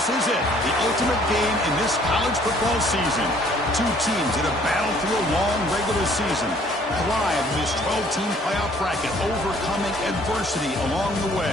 This is it, the ultimate game in this college football season. Two teams that have battled through a long regular season, thrived in this 12-team playoff bracket, overcoming adversity along the way.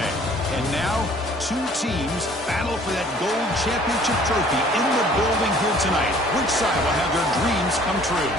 And now, two teams battle for that gold championship trophy in the building here tonight. Which side will have their dreams come true?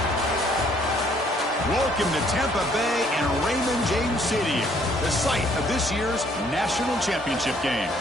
Welcome to Tampa Bay and Raymond James Stadium, the site of this year's national championship game.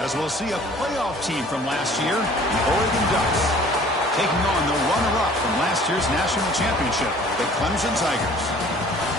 As we'll see a playoff team from last year, the Oregon Ducks, taking on the runner-up from last year's national championship, the Clemson Tigers.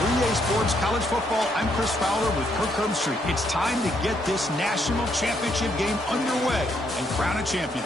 3A Sports College Football, I'm Chris Fowler with Kirk Herbstreit. It's time to get this national championship game underway and crown a champion.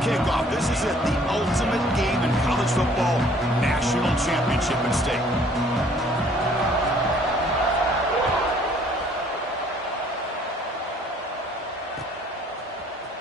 Kickoff. This is it, the ultimate game in college football, national championship at stake.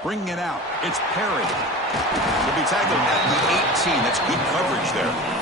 Bringing it out, it's Perry. He'll be tackled at the 18. That's good coverage there.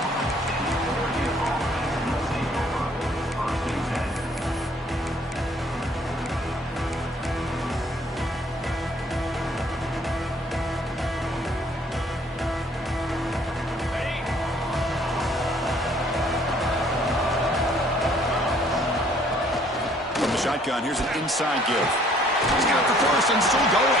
Shotgun. Here's an inside give. He's got the first and still going.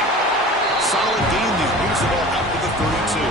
Solid gain there. Moves the ball up to the 32.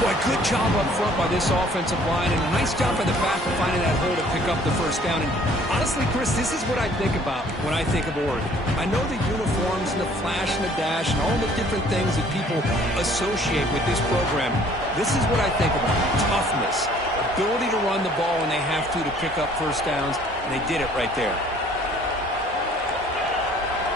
Boy, good job up front by this offensive line, and a nice job by the back of finding that hole to pick up the first down. And honestly, Chris, this is what I think about when I think of Oregon. I know the uniforms and the flash and the dash and all the different things that people associate with this program. This is what I think about. Toughness, ability to run the ball when they have to pick up first downs, and they did it right there.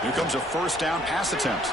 Here comes a first down pass attempt.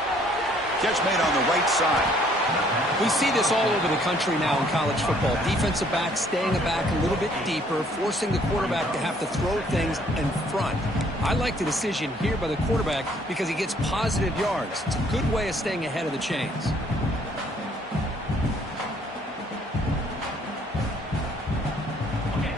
Catch made on the right side. We see this all over the country now in college football. Defensive backs staying back a little bit deeper, forcing the quarterback to have to throw things in front. I like the decision here by the quarterback because he gets positive yards. It's a good way of staying ahead of the chains.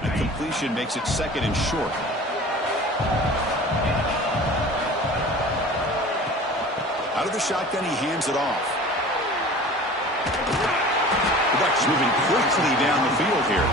A completion makes it second and short. Out of the shotgun, he hands it off. The Ducks moving quickly down the field here.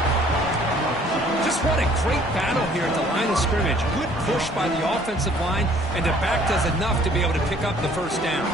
Just what a great battle here at the line of scrimmage. Good push by the offensive line, and the back does enough to be able to pick up the first down.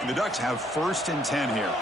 And the Ducks have first and 10 here.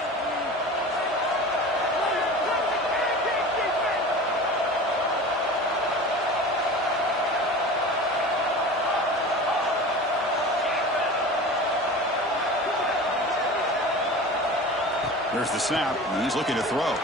There's the snap, and he's looking to throw.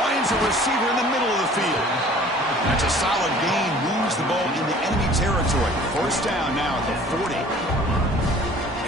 Finds a receiver in the middle of the field. That's a solid gain. Moves the ball into enemy territory. First down now at the 40.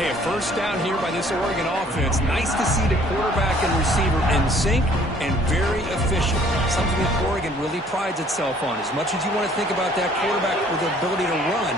Hey, a first down here by this Oregon offense. Nice to see the quarterback and receiver in sync and very efficient. Something that Oregon really prides itself on. As much as you want to think about that quarterback with the ability to run,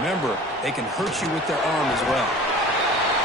remember, they can hurt you with their arm as well.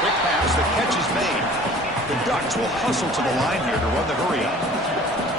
Quick pass, the catch is made. The Ducks will hustle to the line here to run the hurry up.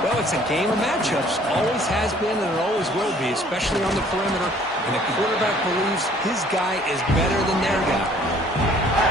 Well, it's a game of matchups. Always has been and it always will be, especially on the perimeter. And the quarterback believes his guy is better than their guy.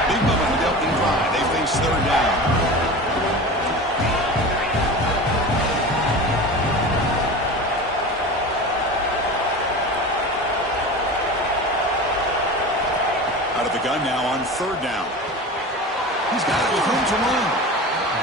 Big moment with the opening drive. They face third down. Out of the gun now on third down. He's got it with room to run.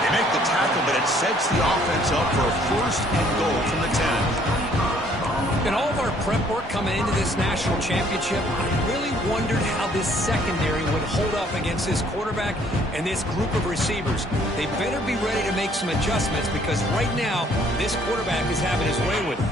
They make the tackle, but it sets the offense up for a first and goal from the 10. In all of our prep work coming into this national championship, I really wondered how this secondary would hold up against this quarterback and this group of receivers. They better be ready to make some adjustments because right now, this quarterback is having his way with it.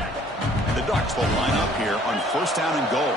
The Ducks will line up here on first down and goal.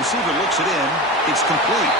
Receiver looks it in. It's complete.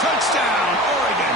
Touchdown, Oregon.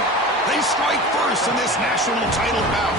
They strike first in this national title bout.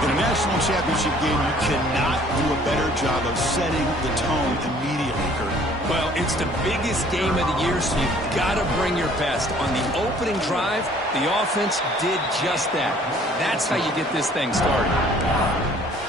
In a national championship game, you cannot do a better job of setting the tone immediately, Kurt. Well, it's the biggest game of the year, so you've got to bring your best. On the opening drive, the offense did just that. That's how you get this thing started.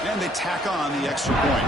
And they tack on the extra point.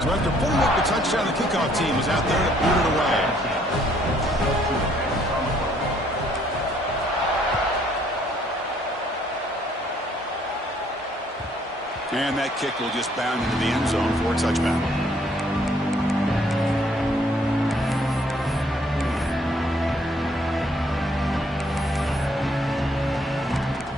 So after putting up the touchdown, the kickoff team was out there to boot it away. And that kick will just bound into the end zone for a touchback.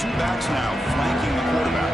Two backs now flanking the quarterback.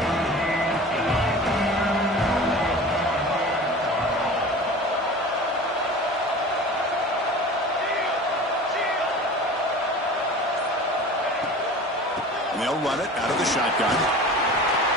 And they'll run it out of the shotgun.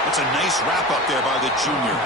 It's a nice wrap up there by the junior.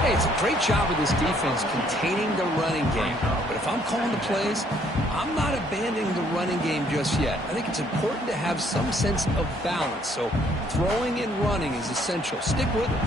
Hey, it's a great job of this defense containing the running game. But if I'm calling the plays, I'm not abandoning the running game just yet. I think it's important to have some sense of balance. So throwing and running is essential. Stick with it.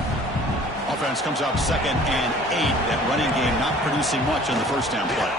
Offense comes up 2nd and 8. That running game not producing much on the first down play.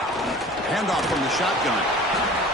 Handoff from the shotgun.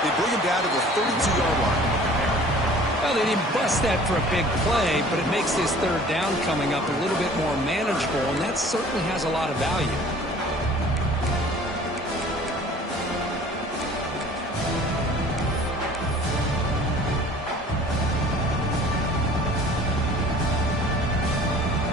They bring him down to the 32-yard line. Well, they didn't bust that for a big play, but it makes this third down coming up a little bit more manageable, and that certainly has a lot of value.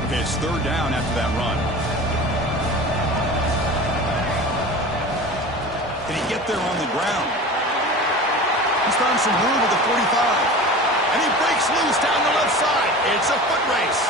Okay, it's third down after that run. Can he get there on the ground? He's found some room at the 45. And he breaks loose down the left side. It's a foot race.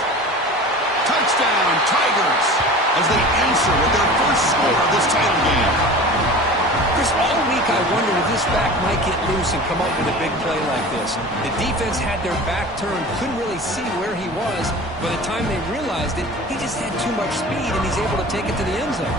Touchdown, Tigers, as they answer with their first score of this title game. Chris, all week I wondered if this back might get loose and come up with a big play like this. The defense had their back turned, couldn't really see where he was. By the time they realized it, he just had too much speed, and he's able to take it to the end zone.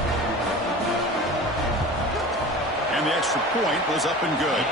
And the extra point was up and good.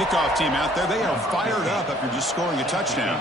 Kickoff team out there. They are fired up after just scoring a touchdown.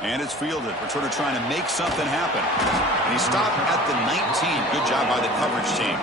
And it's fielded. Returner trying to make something happen. And he stopped at the 19. Good job by the coverage team.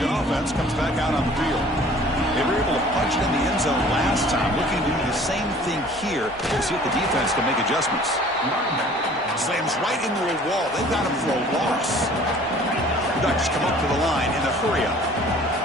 Offense comes back out on the field. They were able to punch it in the end zone last time. Looking to do the same thing here. We'll see if the defense can make adjustments. Slams right into a wall. They've got him for a loss. The Ducks come up to the line in a hurry-up.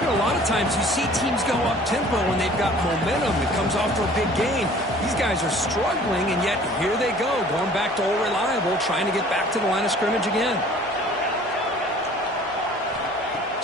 You know, a lot of times you see teams go up-tempo when they've got momentum. It comes off for a big gain. These guys are struggling, and yet here they go, going back to old reliable, trying to get back to the line of scrimmage again.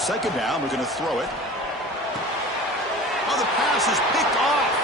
Second down, we're going to throw it. Oh, the pass is picked off.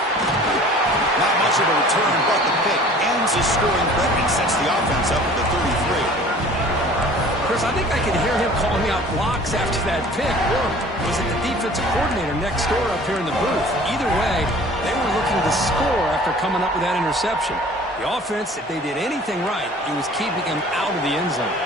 Not much of a return, but the pick ends his scoring threat and sets the offense up at the 33. Chris, I think I can hear him calling out blocks after that pick. Or was it the defensive coordinator next door up here in the booth? Either way, they were looking to score after coming up with that interception. The offense, if they did anything right, it was keeping him out of the end zone.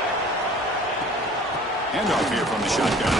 Handoff here from the shotgun.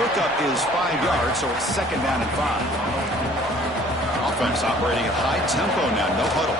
Pickup is 5 yards, so it's 2nd down and 5. Offense operating at high tempo now, no huddle.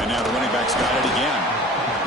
And now the running back's got it again.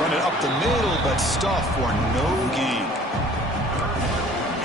Run it up the middle, but stuff for no gain.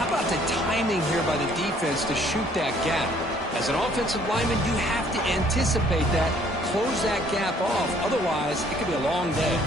How about the timing here by the defense to shoot that gap? As an offensive lineman, you have to anticipate that, close that gap off. Otherwise, it could be a long day.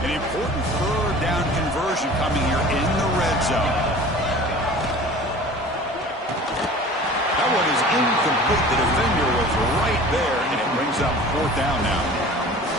An important third down conversion coming here in the red zone. That one is incomplete. The defender was right there, and it brings up 4th down now.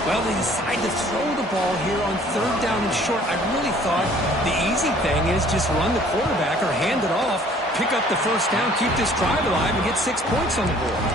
Well, they decide to throw the ball here on third down and short. I really thought the easy thing is just run the quarterback or hand it off, pick up the first down, keep this drive alive, and get 6 points on the board.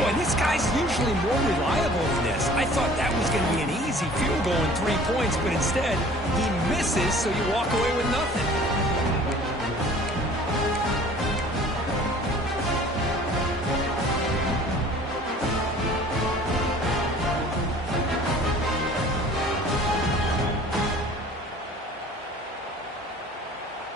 Boy, this guy's usually more reliable than this. I thought that was going to be an easy field goal and 3 points, but instead, he misses, so you walk away with nothing.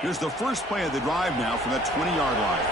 Here's the first play of the drive now from the 20-yard line.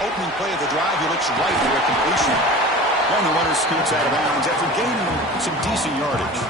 Opening play of the drive, he looks right for a completion. And the runner scoots out of bounds after gaining some decent yardage.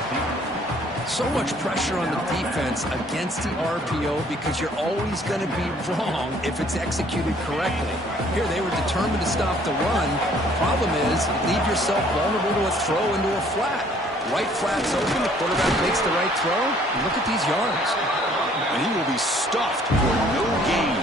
So much pressure on the defense against the RPO because you're always going to be wrong if it's executed correctly. Here, they were determined to stop the run. The problem is, you leave yourself vulnerable to a throw into a flat. Right flat's open, the quarterback makes the right throw. And look at these yards. And he will be stuffed for no gain.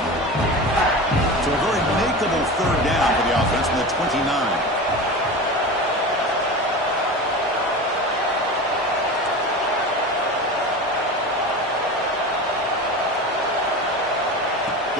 So a very makeable third down for the offense from the 29.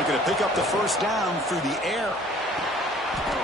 Looking to pick up the first down through the air.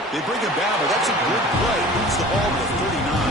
They bring him down, but that's a good play. Moves the ball to the 39.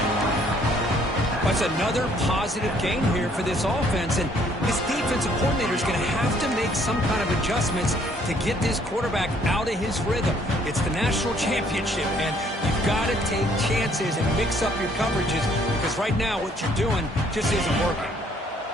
That's another positive game here for this offense, and this defensive coordinator is going to have to make some kind of adjustments to get this quarterback out of his rhythm. It's the national championship, and you've got to take chances and mix up your coverages because right now what you're doing just isn't working.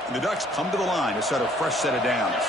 And the Ducks come to the line to set a fresh set of downs.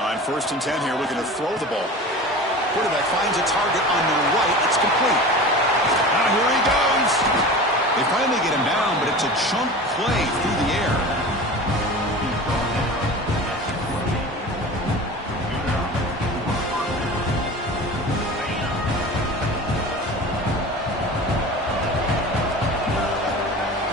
On 1st and 10 here, looking to throw the ball. Quarterback finds a target on the right. It's complete. Now here he goes. They finally get him down, but it's a chunk play through the air.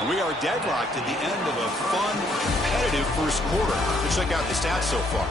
And we are deadlocked at the end of a fun, competitive first quarter. Let's check out the stats so far.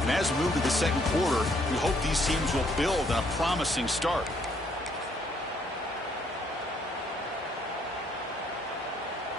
And as we move to the second quarter, we hope these teams will build on a promising start.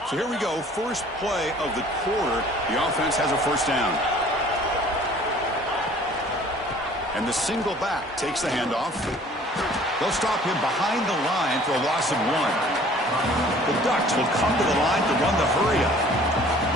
So here we go. First play of the quarter. The offense has a first down. And the single back takes the handoff. They'll stop him behind the line for a loss of 1. The Ducks will come to the line to run the hurry-up.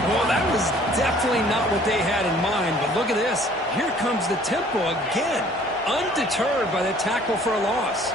Well, that was definitely not what they had in mind, but look at this. Here comes the tempo again, undeterred by the tackle for a loss.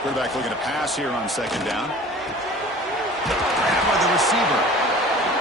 Quarterback looking to pass here on second down. Grabbed by the receiver.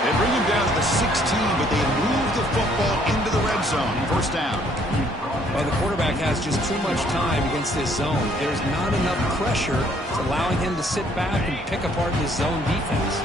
They bring him down to the 16, but they move the football into the red zone. First down. Well, the quarterback has just too much time against this zone. There's not enough pressure to allowing him to sit back and pick apart this zone defense.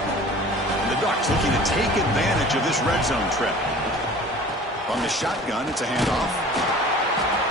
The Ducks looking to take advantage of this red zone trip. From the shotgun, it's a handoff.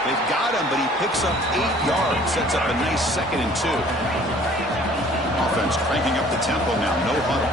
They've got him, but he picks up 8 yards. Sets up a nice 2nd and 2. Offense cranking up the tempo now. No huddle.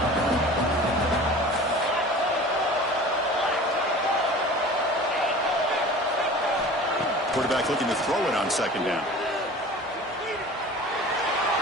Quarterback looking to throw it on second down.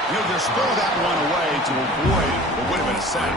He'll just throw that one away to avoid what would have been a sack.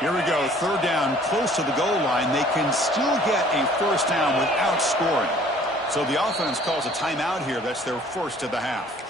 Here we go, third down, close to the goal line. They can still get a first down without scoring. So the offense calls a timeout here. That's their first of the half.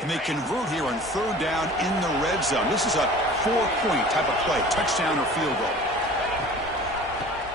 And they convert here on third down in the red zone. This is a 4-point type of play, touchdown or field goal.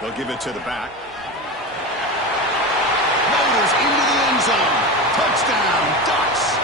They'll give it to the back. Motors into the end zone. Touchdown, Ducks.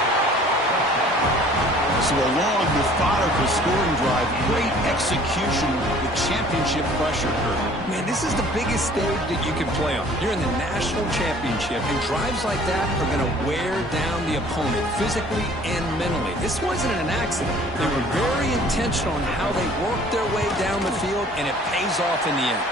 So a long, methodical scoring drive. Great execution with championship pressure, Kurt. Man, this is the biggest stage that you can play on. You're in the national championship, and drives like that are going to wear down the opponent physically and mentally. This wasn't an accident. They were very intentional in how they worked their way down the field, and it pays off in the end.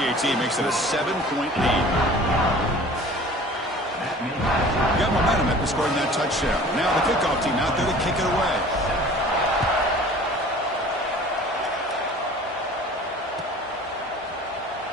PAT makes it a 7-point lead. Got momentum after scoring that touchdown. Now the kickoff team out there to kick it away.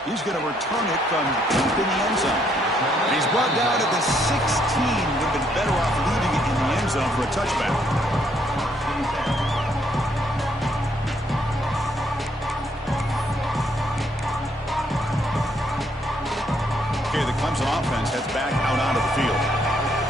He's going to return it from deep in the end zone. And he's brought down at the 16. Would have been better off leaving it in the end zone for a touchback. Okay, the Clemson offense heads back out onto the field.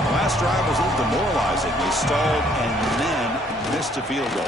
The last drive was a little demoralizing. They stalled and then missed a field goal.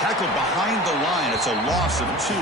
Tackled behind the line. It's a loss of 2.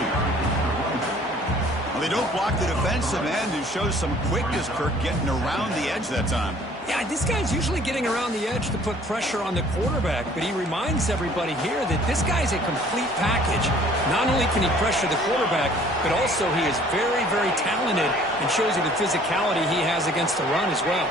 Well, they don't block the defensive end, who shows some quickness, Kirk, getting around the edge that time. Yeah, this guy's usually getting around the edge to put pressure on the quarterback, but he reminds everybody here that this guy's a complete package. Not only can he pressure the quarterback, but also he is very, very talented and shows you the physicality he has against the run as well.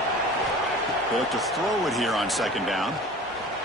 They look to throw it here on second down.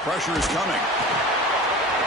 Pressure is coming.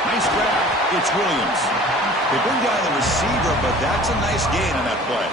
Nice grab. It's Williams. They bring down the receiver, but that's a nice gain on that play.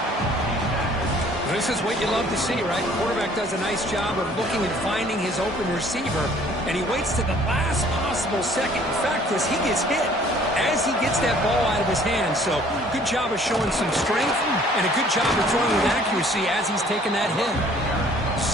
This is what you love to see, right? The quarterback does a nice job of looking and finding his open receiver, and he waits to the last possible second. In fact, Chris, he gets hit as he gets that ball out of his hands. So good job of showing some strength and a good job of throwing with accuracy as he's taking that hit.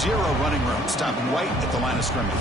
0 running room. Stopped right at the line of scrimmage.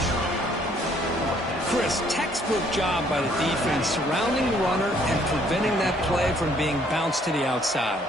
Chris, textbook job by the defense surrounding the runner and preventing that play from being bounced to the outside.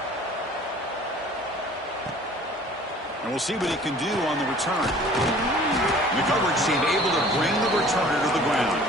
And we'll see what he can do on the return. The coverage team able to bring the returner to the ground.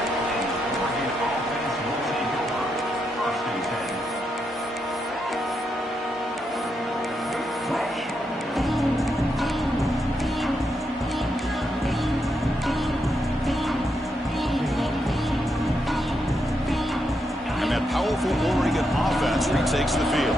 And that powerful Oregon offense retakes the field.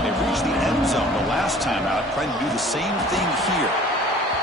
They reached the end zone the last time out, trying to do the same thing here.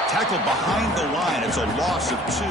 Tackled behind the line. It's a loss of 2.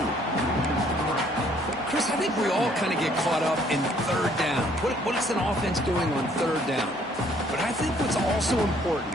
Chris, I think we all kind of get caught up in third down. What is an offense doing on third down? But I think what's also important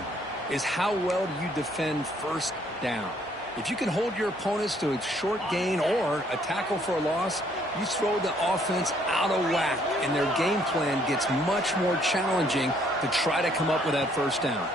is how well do you defend first down. If you can hold your opponents to a short gain or a tackle for a loss, you throw the offense out of whack, and their game plan gets much more challenging to try to come up with that first down.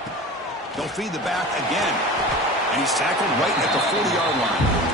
They'll feed the back again, and he's tackled right at the 40-yard line.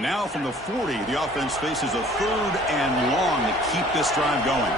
Now from the 40, the offense faces a 3rd and long to keep this drive going.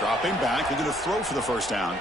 Dropping back, they're going to throw for the first down.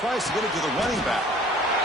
Tries to get it to the running back.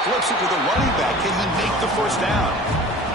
Flips it to the running back. Can he make the first down?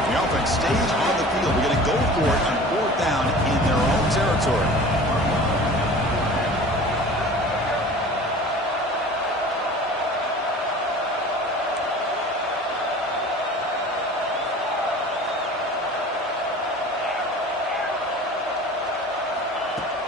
The offense stays on the field. We're going to go for it on 4th down in their own territory.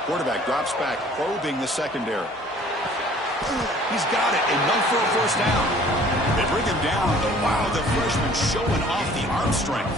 Quarterback drops back, probing the secondary. He's got it, enough for a first down. They bring him down. Wow, the freshman showing off the arm strength.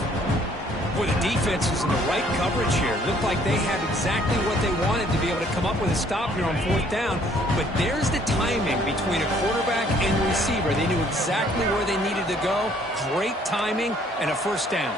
Boy, the defense was in the right coverage here. Looked like they had exactly what they wanted to be able to come up with a stop here on 4th down. But there's the timing between a quarterback and receiver. They knew exactly where they needed to go. Great timing and a first down.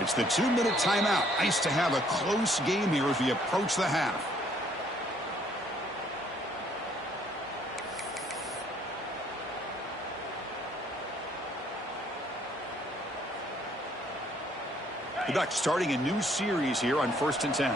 It's the 2-minute timeout. Nice to have a close game here as we approach the half. The Ducks starting a new series here on 1st and 10.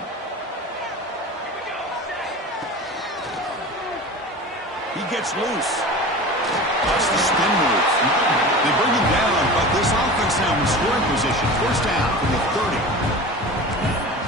He gets loose. That's the spin move. They bring him down, but this offense now in scoring position. 1st down from the 30.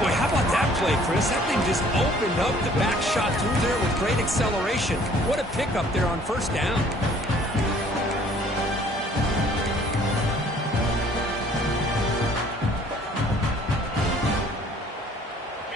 Boy, how about that play, Chris? That thing just opened up. The back shot through there with great acceleration. What a pickup there on 1st down.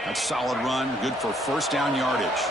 That's a solid run. Good for 1st down yardage.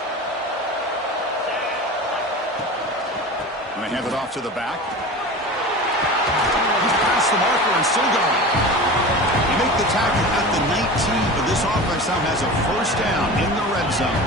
And they hand it off to the back. He's past the marker and still going. They make the tackle at the 19, but this offense now has a 1st down in the red zone.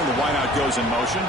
And the wideout goes in motion.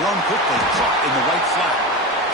Thrown quickly, caught in the right flat.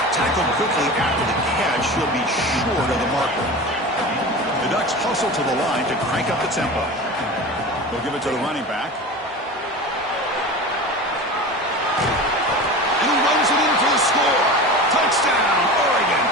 Tackled quickly after the catch. He'll be short of the marker. The Ducks hustle to the line to crank up the tempo. They'll give it to the running back. And he runs it in for the score. Touchdown, Oregon.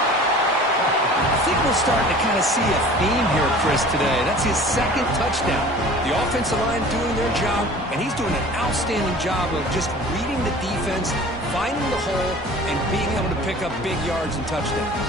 I think we're starting to kind of see a theme here, Chris, today. That's his 2nd touchdown. The offensive line doing their job, and he's doing an outstanding job of just reading the defense, finding the hole, and being able to pick up big yards and touchdowns.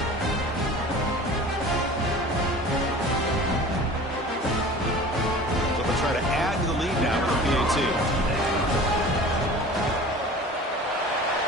So they'll try to add to the lead now for PAT.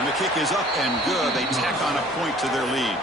And the kick is up and good. They tack on a point to their lead.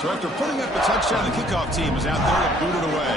So after putting up the touchdown, the kickoff team is out there to boot it away.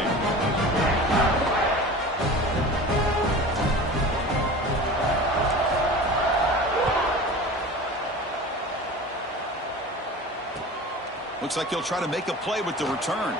Looks like he'll try to make a play with the return.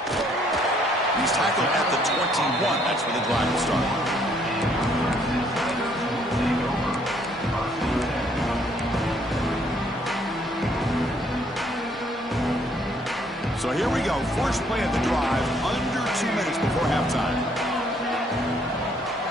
He's tackled at the 21. That's where the drive will start. So here we go. First play of the drive, under 2 minutes before halftime.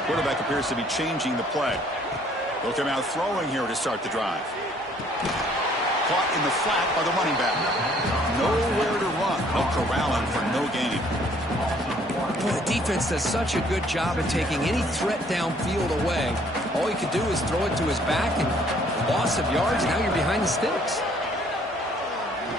Quarterback appears to be changing the play. They'll come out throwing here to start the drive. Caught in the flat by the running back. Nowhere to run. No corralling for no gain. Boy, the defense does such a good job at taking any threat downfield away. All you can do is throw it to his back, and loss of yards, now you're behind the sticks.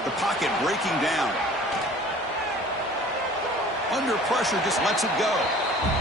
The pocket breaking down. Under pressure, just lets it go.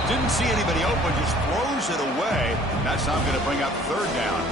Didn't see anybody open, just throws it away. That's not going to bring up 3rd down.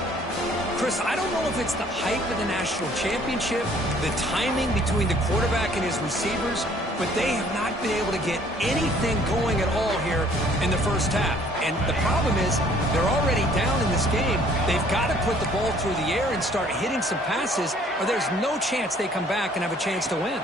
Chris, I don't know if it's the hype of the national championship, the timing between the quarterback and his receivers, but they have not been able to get anything going at all here in the 1st half. And the problem is they're already down in this game. They've got to put the ball through the air and start hitting some passes, or there's no chance they come back and have a chance to win.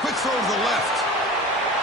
Quick throw to the left.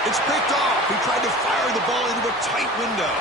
It's picked off. He tried to fire the ball into a tight window.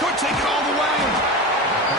Could take it all the way.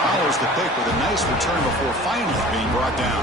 Follows the pick with a nice return before finally being brought down.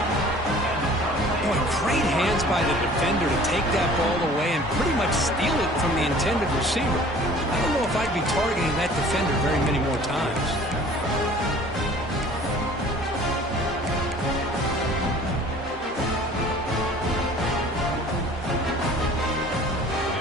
Boy, great hands by the defender to take that ball away and pretty much steal it from the intended receiver. I don't know if I'd be targeting that defender very many more times.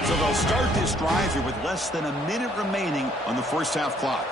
So they'll start this drive here with less than a minute remaining on the 1st half clock.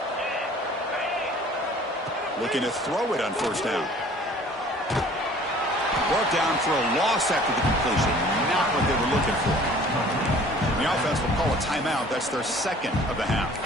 Looking to throw it on 1st down. Brought down for a loss after the completion. Not what they were looking for. And the offense will call a timeout. That's their 2nd of the half.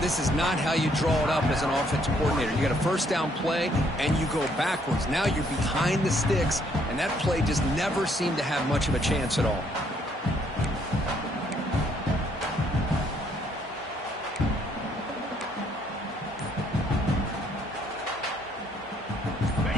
This is not how you draw it up as an offensive coordinator. You got a 1st down play, and you go backwards. Now you're behind the sticks, and that play just never seemed to have much of a chance at all.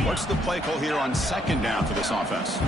What's the play call here on 2nd down for this offense?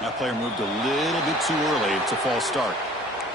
That player moved a little bit too early. It's a false start.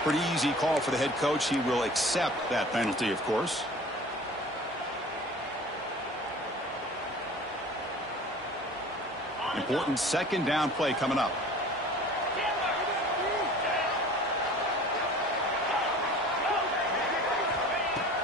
Pretty easy call for the head coach. He will accept that penalty, of course. Important 2nd down play coming up. 1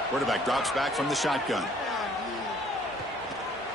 Quarterback drops back from the shotgun.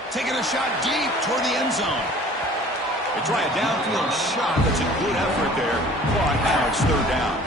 Taking a shot deep toward the end zone. They try a downfield shot. That's a good effort there. But now it's third down.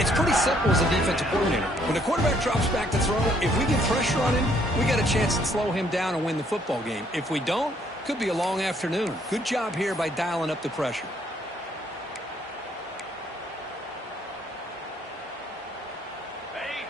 It's pretty simple as a defensive coordinator. When the quarterback drops back to throw, if we get pressure on him, we got a chance to slow him down and win the football game. If we don't, could be a long afternoon. Good job here by dialing up the pressure.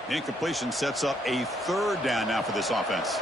Incompletion sets up a third down now for this offense.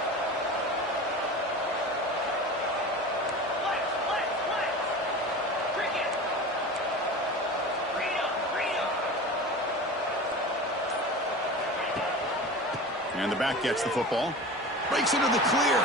And the back gets the football. Breaks into the clear.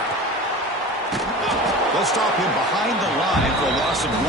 They'll stop him behind the line for a loss of 1.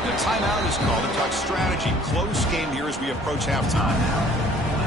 And a timeout is called to talk strategy. Close game here as we approach halftime.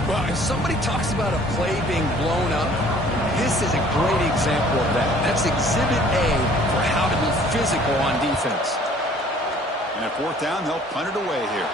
Well, if somebody talks about a play being blown up, this is a great example of that. That's Exhibit A for how to be physical on defense. And at fourth down, they'll punt it away here.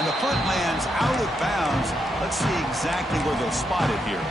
And the punt lands out of bounds. Let's see exactly where they'll spot it here.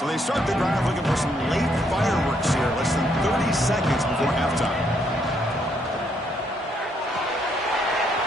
So they start the drive looking for some late fireworks here. Less than 30 seconds before halftime.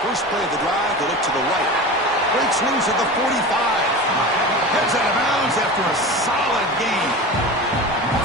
First play of the drive, they look to the right. Breaks loose at the 45. Heads out of bounds after a solid game.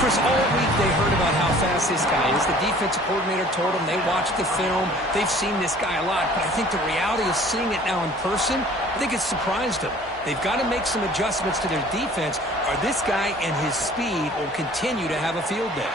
Chris, all week they heard about how fast this guy is. The defensive coordinator told them they watched the film. They've seen this guy a lot, but I think the reality of seeing it now in person, I think it's surprised them. They've got to make some adjustments to their defense, or this guy and his speed will continue to have a field day.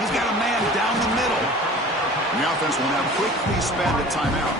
He's got a man down the middle. And the offense will now quickly spend a timeout.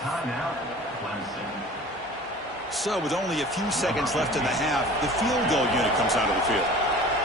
Timeout, Clemson. So with only a few seconds left in the half, the field goal unit comes out of the field.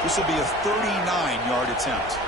This will be a 39-yard attempt.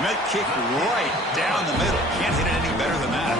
Met kick right down the middle. Can't hit it any better than that.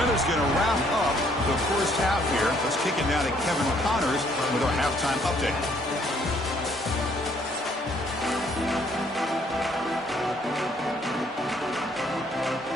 Miller's going to wrap up the first half here. Let's kick it down to Kevin Connors with our halftime update.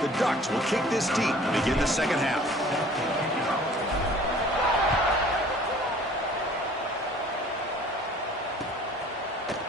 The Ducks will kick this deep and begin the second half.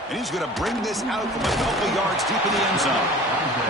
And he's going to bring this out from a couple yards deep in the end zone.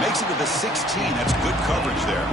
Makes it to the 16. That's good coverage there.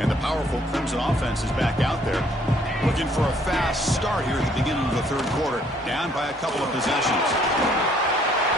And the powerful Clemson offense is back out there. Looking for a fast start here at the beginning of the third quarter. Down by a couple of possessions.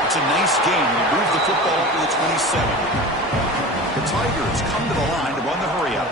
It's a nice game. They move the football up to the 27. The Tigers come to the line to run the hurry-up.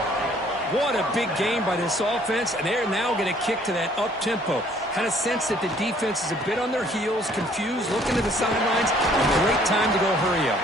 What a big game by this offense, and they're now going to kick to that up-tempo. Kind of sense that the defense is a bit on their heels, confused, looking to the sidelines. A great time to go hurry up.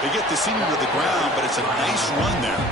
They get the senior to the ground, but it's a nice run there.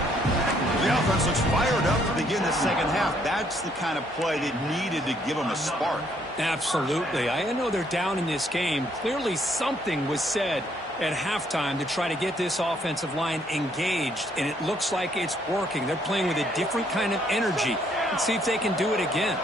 The offense looks fired up to begin the second half. That's the kind of play that needed to give them a spark. Absolutely. I know they're down in this game. Clearly something was said at halftime to try to get this offensive line engaged, and it looks like it's working. They're playing with a different kind of energy. Let's see if they can do it again.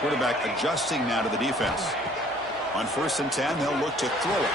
Quarterback adjusting now to the defense. On 1st and 10, they'll look to throw it.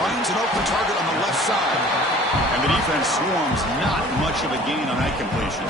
Finds an open target on the left side. And the defense swarms, not much of a gain on that completion.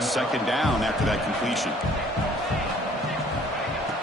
Second down after that completion.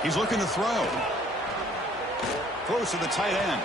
He's looking to throw. Throws to the tight end.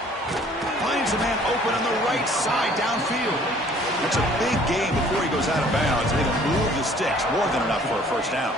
Finds a man open on the right side downfield. It's a big game before he goes out of bounds. They will move the sticks. More than enough for a first down.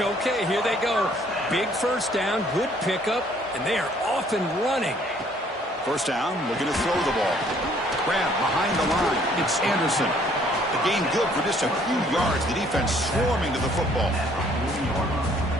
Okay, here they go. Big first down, good pickup, and they are off and running. First down, looking to throw the ball. Grab behind the line. It's Anderson. The gain good for just a few yards. The defense swarming to the football.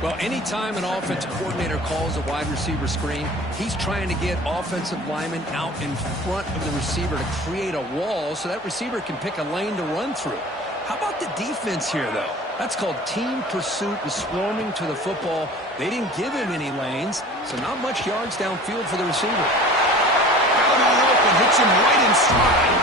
Well, anytime an offensive coordinator calls a wide receiver screen, he's trying to get offensive linemen out in front of the receiver to create a wall so that receiver can pick a lane to run through. How about the defense here, though? That's called team pursuit and swarming to the football. They didn't give him any lanes, so not much yards downfield for the receiver. Out and open, hits him right in stride.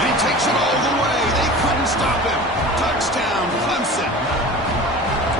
And he takes it all the way. They couldn't stop him. Touchdown, Clemson.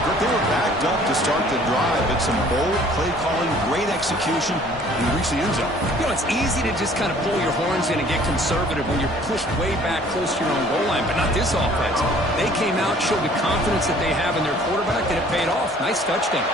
But they were backed up to start the drive. It's some bold play calling, great execution, and they reach the end zone. You know, it's easy to just kind of pull your horns in and get conservative when you're pushed way back close to your own goal line, but not this offense. They came out, showed the confidence that they have in their quarterback, and it paid off. Nice touchdown.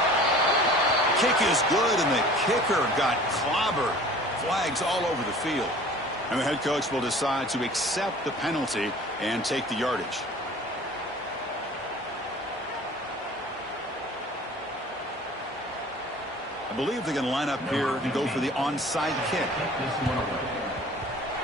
Kick is good, and the kicker got clobbered. Flags all over the field. And the head coach will decide to accept the penalty and take the yardage. I believe they're going to line up here and go for the onside kick.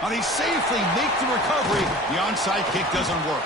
And he safely makes the recovery. The onside kick doesn't work.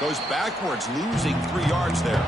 Goes backwards, losing 3 yards there.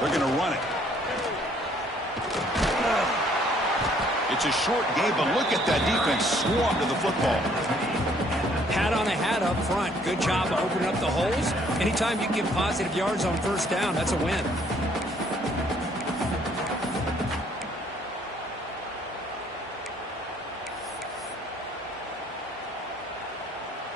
They're going to run it. It's a short game, but look at that defense swarm to the football. Hat on a hat up front. Good job of opening up the holes. Anytime you can get positive yards on first down, that's a win.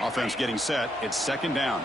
Offense getting set. It's second down.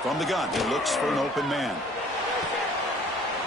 From the gun, he looks for an open man.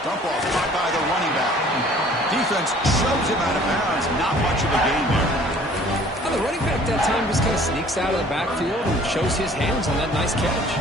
Dump off caught by the running back. Defense shoves him out of bounds. Not much of a gain there. Well, the running back that time just kind of sneaks out of the backfield and shows his hands on that nice catch.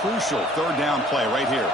Crucial third down play right here.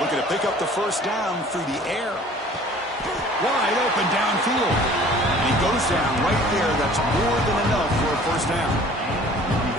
Looking to pick up the first down through the air. Wide open downfield. And he goes down right there. That's more than enough for a first down.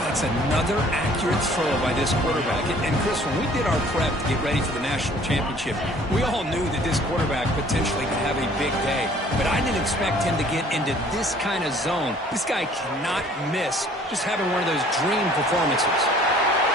That's another accurate throw by this quarterback. And Chris, when we did our prep to get ready for the national championship, we all knew that this quarterback potentially could have a big day. But I didn't expect him to get into this kind of zone. This guy cannot miss just having one of those dream performances.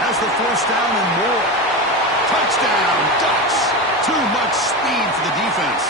Has the first down and more. Touchdown, Ducks. Too much speed for the defense.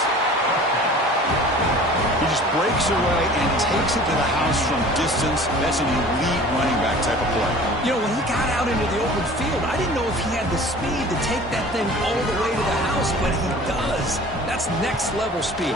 He just breaks away and takes it to the house from distance. That's an elite running back type of play. You know, when he got out into the open field, I didn't know if he had the speed to take that thing all the way to the house, but he does. That's next level speed.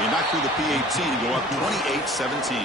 He knocked through the PAT to go up 28-17.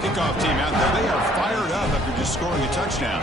Kickoff team out there. They are fired up after just scoring a touchdown.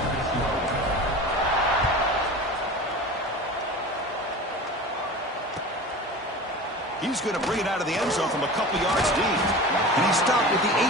He's going to bring it out of the end zone from a couple yards deep. And he stopped with the 18.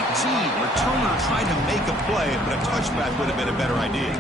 Returner trying to make a play, but a touchback would have been a better idea.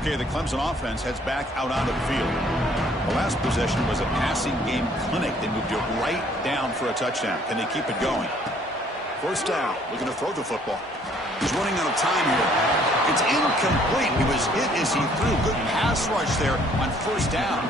Okay, the Clemson offense heads back out onto the field. The last possession was a passing game clinic. They moved it right down for a touchdown. Can they keep it going? First down, looking to throw the football. He's running out of time here. It's incomplete. He was hit as he threw. Good pass rush there on first down.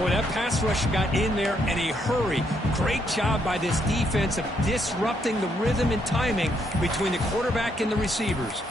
Boy, that pass rush got in there in a hurry. Great job by this defense of disrupting the rhythm and timing between the quarterback and the receivers.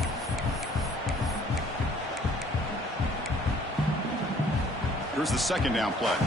Here's the second down play.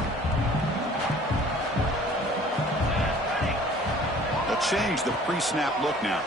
They'll change the pre-snap look now.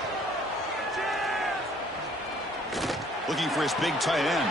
Looking for his big tight end.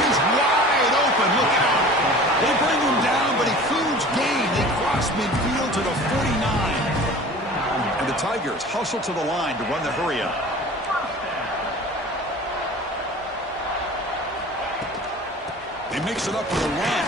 He's wide open. Look out. They bring him down, but he huge gain. They cross midfield to the 49. And the Tigers hustle to the line to run the hurry up. They mix it up with a run.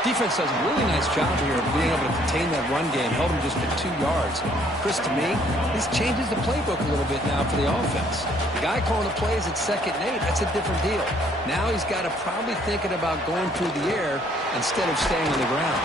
Defense does a really nice job here of being able to contain that run game. Held him just at 2 yards. Chris, to me, this changes the playbook a little bit now for the offense. The guy calling the plays at 2nd and 8, that's a different deal. Now he's got to probably thinking about going through the air instead of staying on the ground.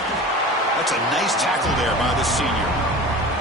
That's a nice tackle there by the senior.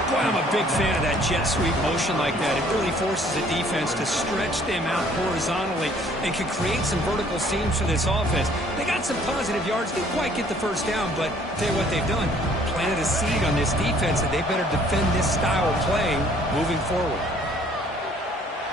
Boy, I'm a big fan of that jet sweep motion like that. It really forces the defense to stretch them out horizontally and can create some vertical seams for this offense. They got some positive yards. Didn't quite get the first down, but I'll tell you what they've done. Planted a seed on this defense that they better defend this style of playing moving forward.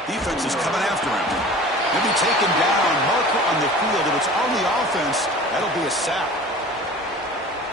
Defense is coming after him. He'll be taken down. Marker on the field. If it's on the offense, that'll be a sack.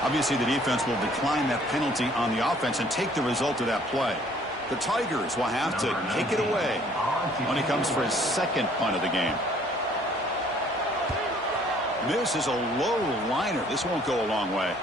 Obviously, the defense will decline that penalty on the offense and take the result of that play. The Tigers will have to kick it away when he comes for his 2nd punt of the game. This is a low liner. This won't go a long way.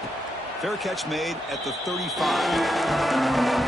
Fair catch made at the 35.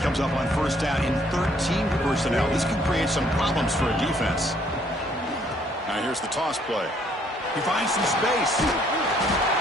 Comes up on 1st down in 13 personnel. This can create some problems for a defense. Now here's the toss play. He finds some space.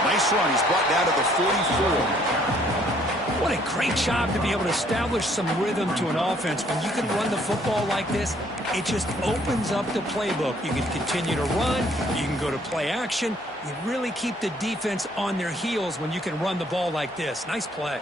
Nice run. He's brought down to the 44. What a great job to be able to establish some rhythm to an offense. When you can run the football like this, it just opens up the playbook. You can continue to run. You can go to play action. You really keep the defense on their heels when you can run the ball like this. Nice play.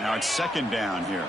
Now it's 2nd down here.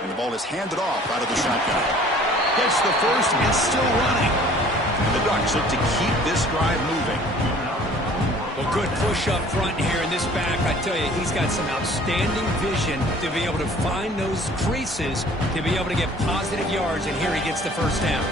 And the ball is handed off out of the shotgun. Gets the first and still running. The Ducks look to keep this drive moving. Well, good push up front here in this back. I tell you, he's got some outstanding vision to be able to find those creases, to be able to get positive yards, and here he gets the first down.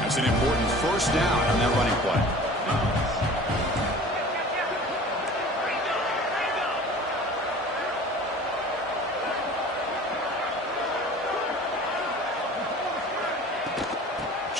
That's an important first down on that running play.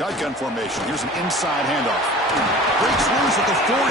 Shotgun formation. Here's an inside handoff. Breaks loose at the 40.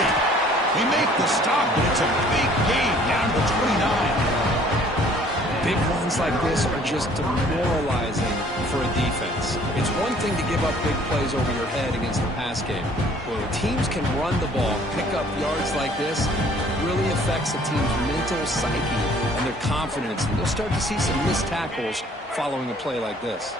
They make the stop, but it's a big gain down to 29. Big runs like this are just demoralizing for a defense. It's one thing to give up big plays over your head against the pass game. When teams can run the ball, pick up yards like this, it really affects the team's mental psyche and their confidence. And you'll start to see some missed tackles following a play like this.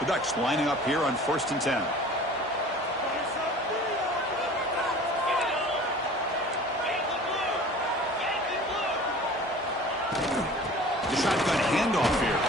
The Ducks lining up here on 1st and 10. The shotgun handoff here.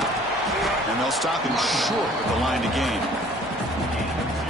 And they'll stop him short of the line to gain.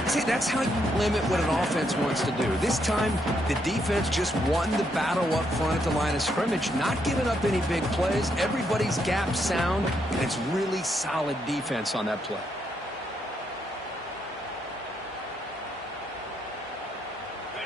See, that's how you limit what an offense wants to do. This time, the defense just won the battle up front at the line of scrimmage, not giving up any big plays. Everybody's gap sound, and it's really solid defense on that play.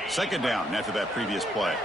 Second down after that previous play.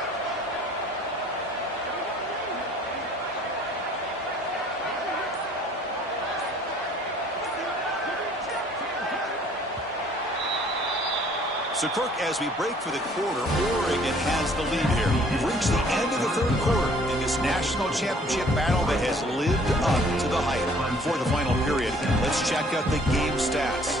So, Kirk, as we break for the quarter, Oregon has the lead here. We've reached the end of the 3rd quarter in this national championship battle that has lived up to the hype. Before the final period, let's check out the game stats.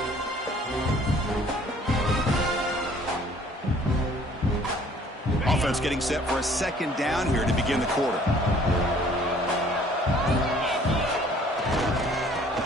Offense getting set for a 2nd down here to begin the quarter.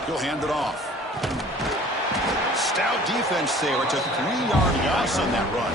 He'll hand it off. Stout defense there. It's a 3-yard loss on that run.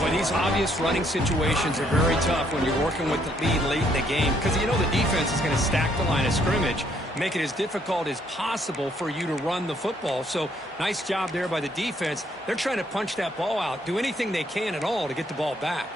Boy, these obvious running situations are very tough when you're working with the lead late in the game, because you know the defense is going to stack the line of scrimmage, make it as difficult as possible for you to run the football. So nice job there by the defense. They're trying to punch that ball out, do anything they can at all to get the ball back.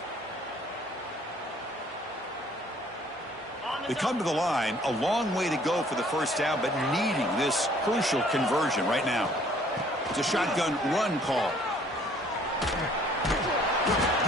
They come to the line, a long way to go for the first down, but needing this crucial conversion right now. It's a shotgun run call.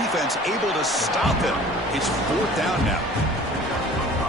Defense able to stop him. It's 4th down now.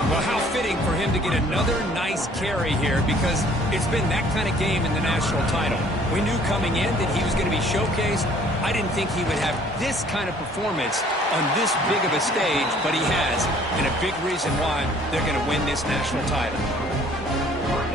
Well, how fitting for him to get another nice carry here, because it's been that kind of game in the national title. We knew coming in that he was going to be showcased. I didn't think he would have this kind of performance on this big of a stage, but he has, and a big reason why they're going to win this national title.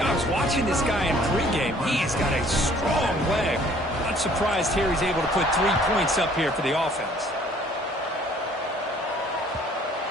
I was watching this guy in pregame. He has got a strong leg. Not surprised here he's able to put 3 points up here for the offense.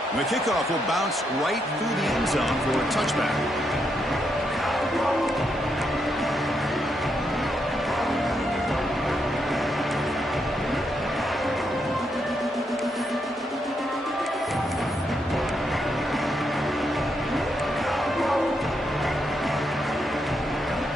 The kickoff will bounce right through the end zone for a touchback.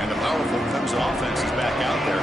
And the powerful Clemson offense is back out there.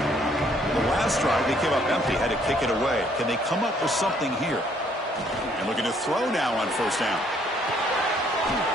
The last drive they came up empty, had to kick it away. Can they come up with something here? And looking to throw now on first down.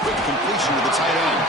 Quick completion to the tight end.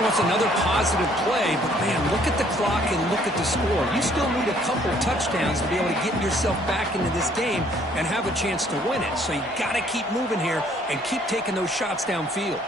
Well, it's another positive play, but man, look at the clock and look at the score. You still need a couple touchdowns to be able to get yourself back into this game and have a chance to win it. So you got to keep moving here and keep taking those shots downfield.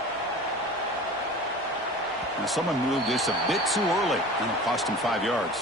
Now someone moved this a bit too early, and it cost him 5 yards.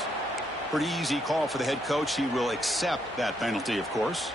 Pretty easy call for the head coach. He will accept that penalty, of course.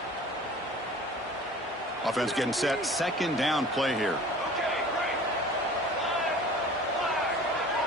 Offense getting set. Second down play here.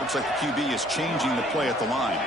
Looks like the QB is changing the play at the line.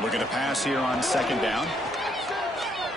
Looking to pass here on second down.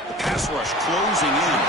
The pass rush closing in.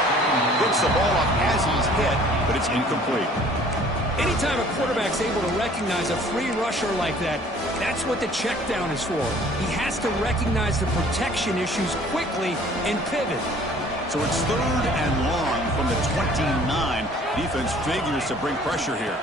Gets the ball up as he's hit, but it's incomplete. Anytime a quarterback's able to recognize a free rusher like that, that's what the check down is for. He has to recognize the protection issues quickly and pivot. So it's third and long from the 29. Defense figures to bring pressure here.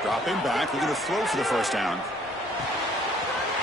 Dropping back, looking to throw for the first down.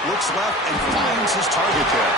Looks left and finds his target there.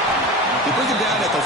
They bring him down at the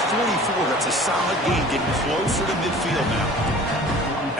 44. That's a solid gain, getting closer to midfield now.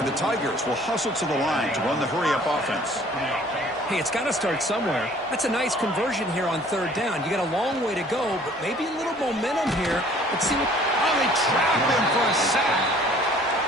And the Tigers will hustle to the line to run the hurry-up offense. Hey, it's got to start somewhere. That's a nice conversion here on third down. You got a long way to go, but maybe a little momentum here. Let's see what... Oh, they trap him for a sack.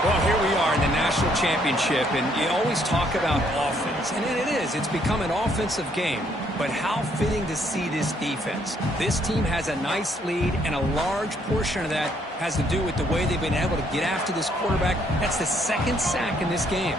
Well, here we are in the national championship, and you always talk about offense. And it is. It's become an offensive game. But how fitting to see this defense. This team has a nice lead, and a large portion of that has to do with the way they've been able to get after this quarterback. That's the second sack in this game.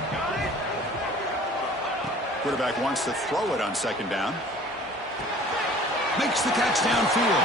Quarterback wants to throw it on second down. Makes the catch downfield.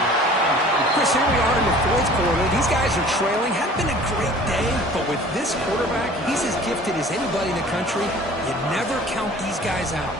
Chris, here we are in the fourth quarter. These guys are trailing. Hadn't been a great day, but with this quarterback, he's as gifted as anybody in the country. You never count these guys out.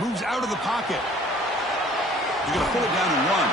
Moves out of the pocket. He's going to pull it down and run.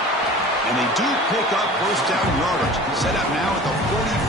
And they do pick up first down yardage. Set up now at the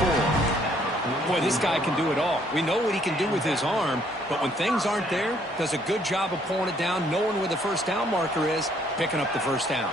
44. Boy, this guy can do it all. We know what he can do with his arm, but when things aren't there, does a good job of pulling it down, knowing where the first down marker is, picking up the first down.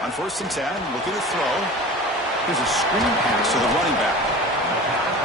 On 1st and 10, looking to throw. Here's a screen pass to the running back.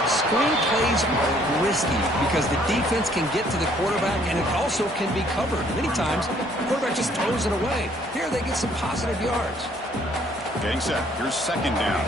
Screen plays are risky because the defense can get to the quarterback, and it also can be covered. Many times, the quarterback just throws it away. Here they get some positive yards. Getting set. Here's second down.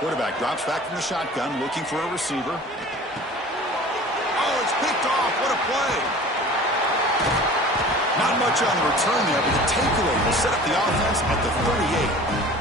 Quarterback drops back from the shotgun, looking for a receiver. Oh, it's picked off. What a play. Not much on the return there, but the takeaway will set up the offense at the 38.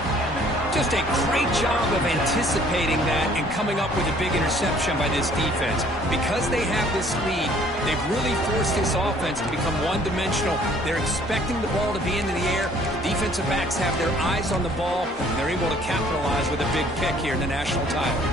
Just a great job of anticipating that and coming up with a big interception by this defense. Because they have this lead, they've really forced this offense to become one-dimensional. They're expecting the ball to be into the air. The defensive backs have their eyes on the ball, and they're able to capitalize with a big pick here in the national title.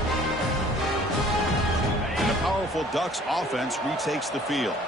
And the powerful Ducks offense retakes the field.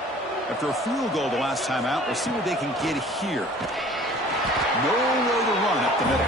After a field goal the last time out, we'll see what they can get here. Nowhere to run up the middle.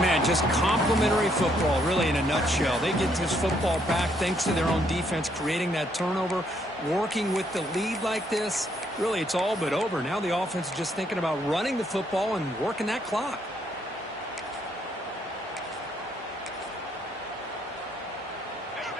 Man, just complimentary football, really, in a nutshell. They get this football back thanks to their own defense, creating that turnover, working with the lead like this. Really, it's all but over. Now the offense is just thinking about running the football and working that clock.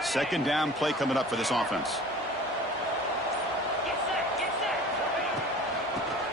Second down play coming up for this offense.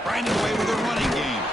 Grinding away with a running game.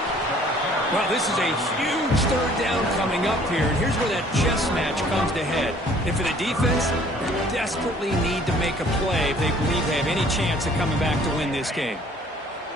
Well, this is a huge third down coming up here, and here's where that chess match comes to head. And for the defense, they desperately need to make a play if they believe they have any chance of coming back to win this game.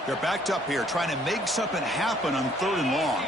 They're backed up here, trying to make something happen on 3rd and long.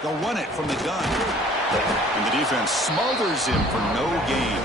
They'll run it from the gun. And the defense smothers him for no gain.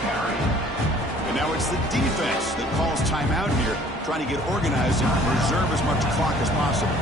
And now it's the defense that calls timeout here, trying to get organized and preserve as much clock as possible.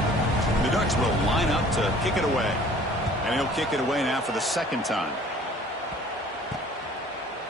The Ducks will line up to kick it away. And he'll kick it away now for the 2nd time.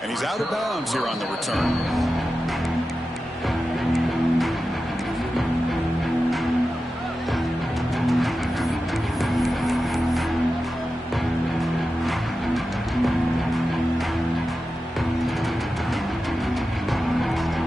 And he's out of bounds here on the return.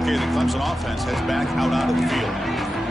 The Clemson offense heads back out onto the field.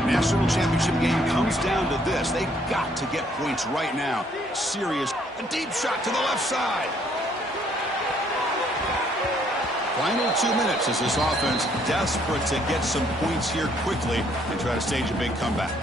National championship game comes down to this. They've got to get points right now. Serious. A deep shot to the left side. Final 2 minutes as this offense desperate to get some points here quickly and try to stage a big comeback.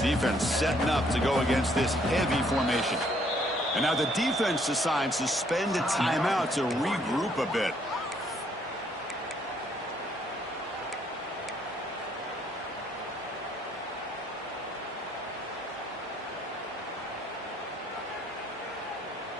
Defense setting up to go against this heavy formation. And now the defense decides to spend a timeout to regroup a bit.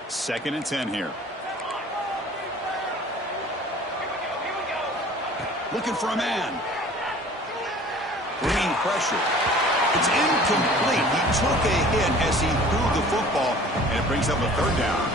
Second and 10 here. Looking for a man. Bringing pressure. It's incomplete. He took a hit as he threw the football, and it brings up a 3rd down.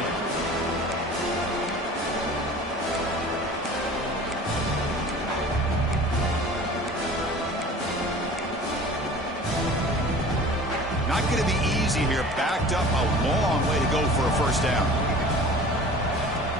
Not going to be easy here. Backed up a long way to go for a 1st down.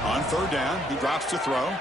On 3rd down, he drops to throw.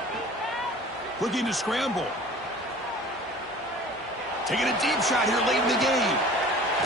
Looking to scramble. Taking a deep shot here late in the game.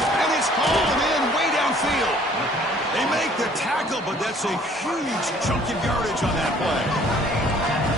And it's called in way downfield. They make the tackle, but that's a huge chunk of yardage on that play.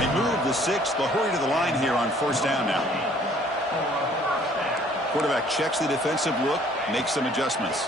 They move the 6th. They'll hurry to the line here on 1st down now. Quarterback checks the defensive look, makes some adjustments.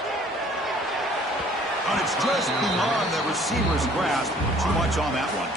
And it's just beyond the receiver's grasp. Too much on that one.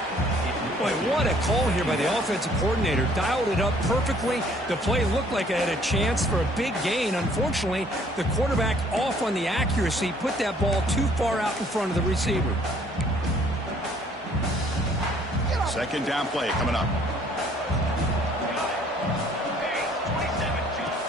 Boy, what a call here by the offensive coordinator. Dialed it up perfectly. The play looked like it had a chance for a big gain. Unfortunately, the quarterback off on the accuracy, put that ball too far out in front of the receiver. 2nd down play coming up.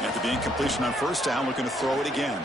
After the incompletion on 1st down, looking to throw it again.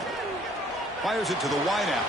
Fires it to the wideout.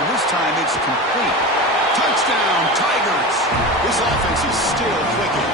And this time it's complete. Touchdown, Tigers. This offense is still clicking.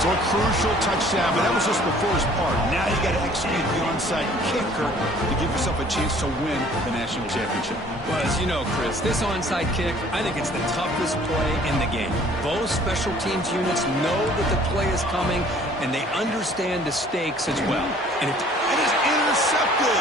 So a crucial touchdown, but that was just the first part. Now you got to execute the onside kicker to give yourself a chance to win the national championship. Well, as you know, Chris, this onside kick, I think it's the toughest play in the game. Both special teams units know that the play is coming, and they understand the stakes as well. And it is intercepted.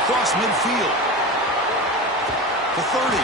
Across midfield. The 30.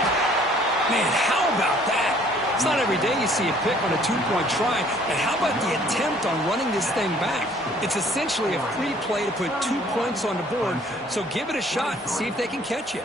Man, how about that? It's not every day you see a pick on a 2-point try. And how about the attempt on running this thing back? It's essentially a free play to put 2 points on the board. So give it a shot and see if they can catch it.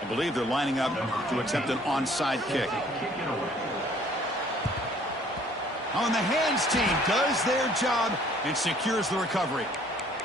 I believe they're lining up to attempt an onside kick. On the hands team does their job and secures the recovery.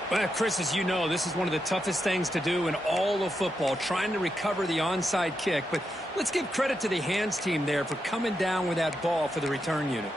Well, Chris, as you know, this is one of the toughest things to do in all of football, trying to recover the onside kick. But let's give credit to the hands team there for coming down with that ball for the return unit.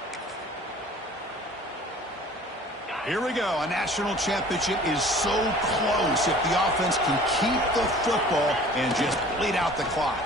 Here we go. A national championship is so close if the offense can keep the football and just bleed out the clock.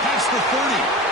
Past the 30.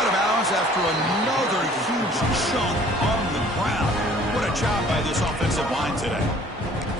Out of bounds after another huge chunk on the ground. What a job by this offensive line today.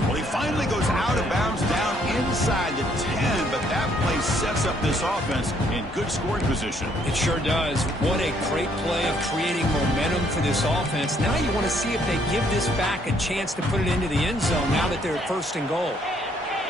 Well, he finally goes out of bounds down inside the 10, but that play sets up this offense in good scoring position. It sure does. What a great play of creating momentum for this offense. Now you want to see if they give this back a chance to put it into the end zone now that they're first and goal.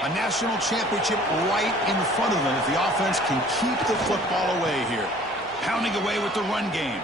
A national championship right in front of them if the offense can keep the football away here. Pounding away with the run game.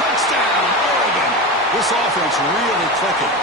Touchdown, Oregon. This offense really clicking.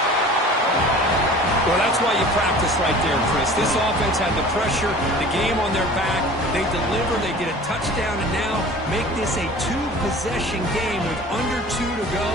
Well, that's why you practice right there, Chris. This offense had the pressure, the game on their back. They deliver, they get a touchdown, and now make this a two-possession game with under 2 to go.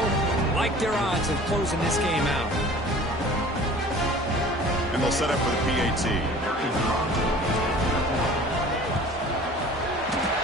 Like their odds of closing this game out. And they'll set up for the PAT.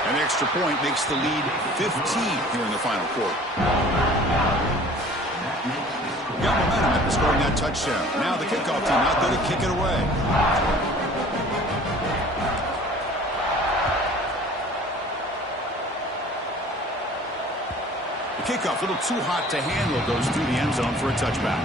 An extra point makes the lead 15 here in the final quarter. Got momentum after scoring that touchdown. Now the kickoff team out there to kick it away. The kickoff, a little too hot to handle, goes through the end zone for a touchback.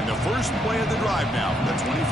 And the first play of the drive now from the 25.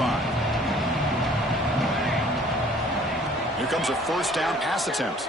Here comes a first down pass attempt.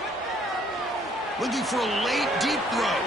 Looking for a late, deep throw.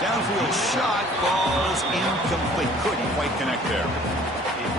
Downfield shot, falls incomplete. Couldn't quite connect there.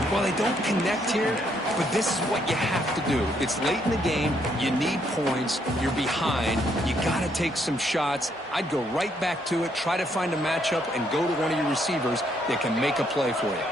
Well, they don't connect here, but this is what you have to do. It's late in the game. You need points. You're behind. You got to take some shots. I'd go right back to it, try to find a matchup, and go to one of your receivers that can make a play for you.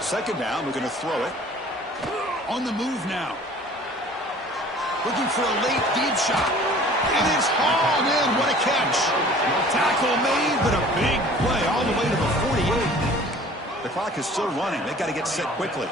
Second down, we're going to throw it. On the move now. Looking for a late, deep shot. It is hauled in. What a catch. Tackle made, but a big play all the way to the 48. The clock is still running. They got to get set quickly.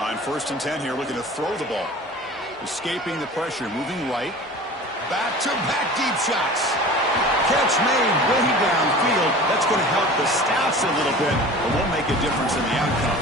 On 1st and 10 here, looking to throw the ball. Escaping the pressure, moving right. Back-to-back deep shots. Catch made way downfield. That's going to help the stats a little bit, but won't make a difference in the outcome.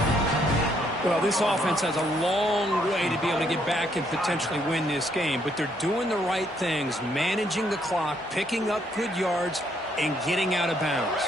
Well, this offense has a long way to be able to get back and potentially win this game, but they're doing the right things, managing the clock, picking up good yards, and getting out of bounds.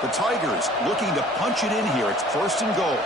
The Tigers looking to punch it in here. It's 1st and goal.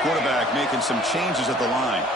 Quarterback making some changes at the line.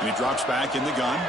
And he drops back in the gun.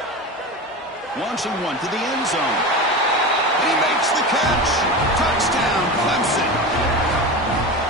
Launching one to the end zone. And he makes the catch. Touchdown, Clemson.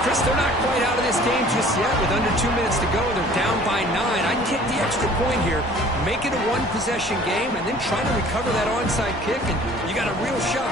Chris, they're not quite out of this game just yet. With under 2 minutes to go, they're down by 9. I'd kick the extra point here, make it a one-possession game, and then try to recover that onside kick, and you got a real shot.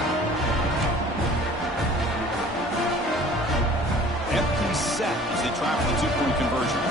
Empty set as they try for the two-point conversion.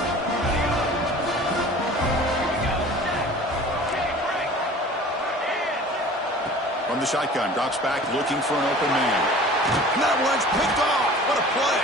From the shotgun, drops back, looking for an open man. And that one's picked off. What a play.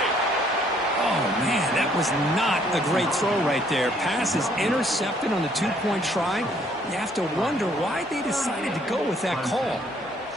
Oh, man, that was not a great throw right there. Pass is intercepted on the two-point try. You have to wonder why they decided to go with that call.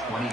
29.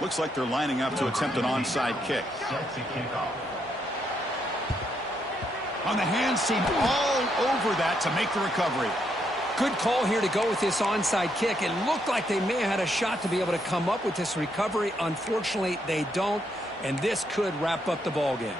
Looks like they're lining up to attempt an onside kick. Set to kick off. On the hand seam, all over that to make the recovery. Good call here to go with this onside kick. It looked like they may have had a shot to be able to come up with this recovery. Unfortunately, they don't, and this could wrap up the ball game.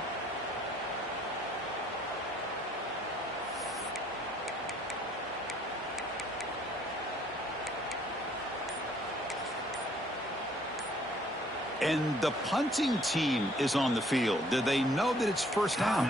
And the punting team is on the field. Do they know that it's first down?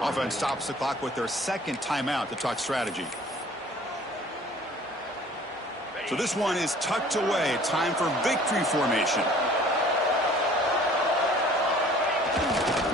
Offense stops the clock with their second timeout to talk strategy. So this one is tucked away. Time for victory formation.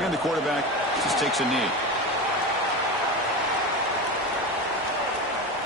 And the quarterback just takes a knee.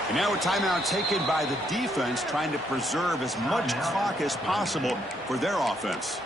And now a timeout taken by the defense, trying to preserve as much clock as possible for their offense.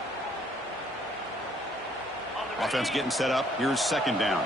Offense getting set up. Here's second down.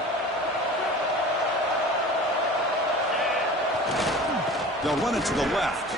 They'll run it to the left.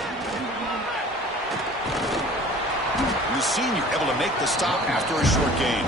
And the senior able to make the stop after a short gain.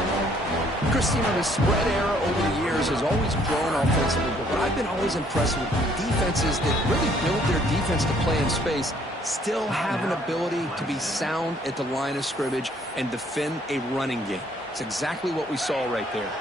Christine, the spread era over the years has always grown offensively, but what I've been always impressed with defenses that really build their defense to play in space still have an ability to be sound at the line of scrimmage and defend a running game. It's exactly what we saw right there.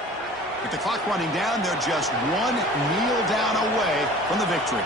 With the clock running down, they're just one kneel down away from the victory.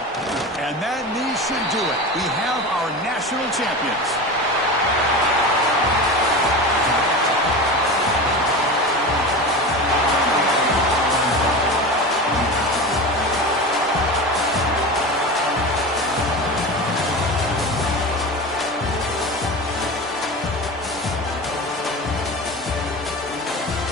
And that knee should do it. We have our national champions.